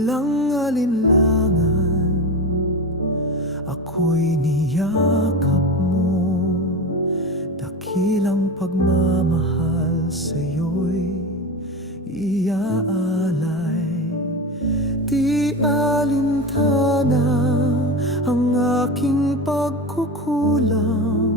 walang alinlangan, ako'y niyakap mo. Dakilang pagmamahal sa'yo'y iaalay. Di alintana ang aking pagkukulang,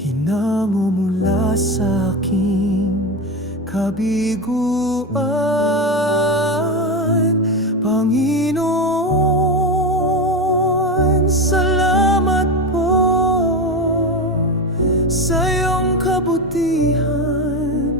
hinango mula sa aking kabiguan. Panginoon, salamat po sa iyong kabutihan,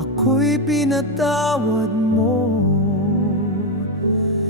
ako'y pinatawad mo.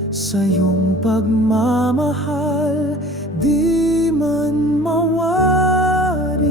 Sa iyong pagmamahal di man mawari,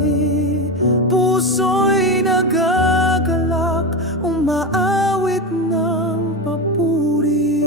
puso'y nagagalak, umaawit ng papuri.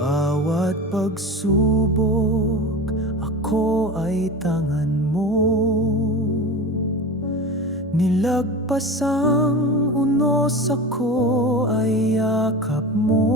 Bawat pagsubok, ako ay tangan mo. Nilagpasang unos, ako ay yakap mo.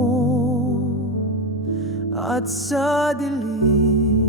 At sa dilim,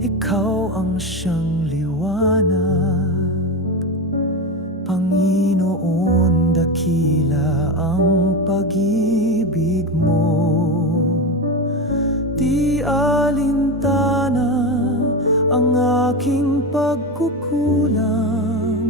ikaw ang siyang liwanag. Panginoon, dakila ang pag-ibig mo. Di alintana ang aking pagkukulang,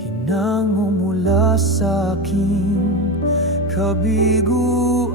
hinango mula sa aking kabiguan.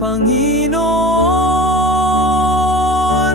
Panginoon,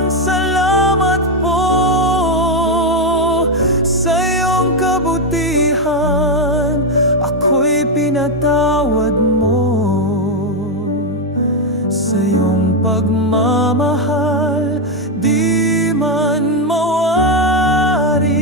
salamat po sa iyong kabutihan, ako'y pinatawad mo. Sa iyong pagmamahal di man mawari,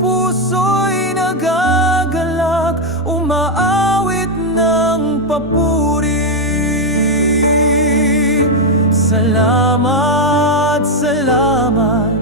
puso'y nagagalak, umaawit ng papuri. Salamat, salamat,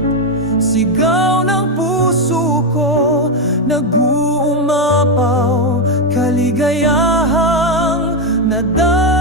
sigaw ng puso ko, nag-uumapaw, kaligayahang nadarama.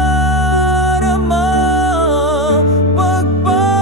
Pagpapala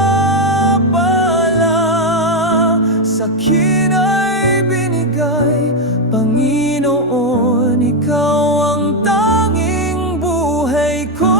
sa akin ay binigay, Panginoon, ikaw ang tanging buhay ko.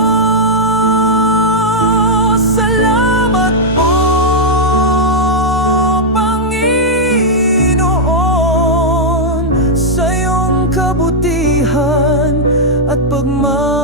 Salamat po, Panginoon, sa iyong kabutihan at pagmamahal.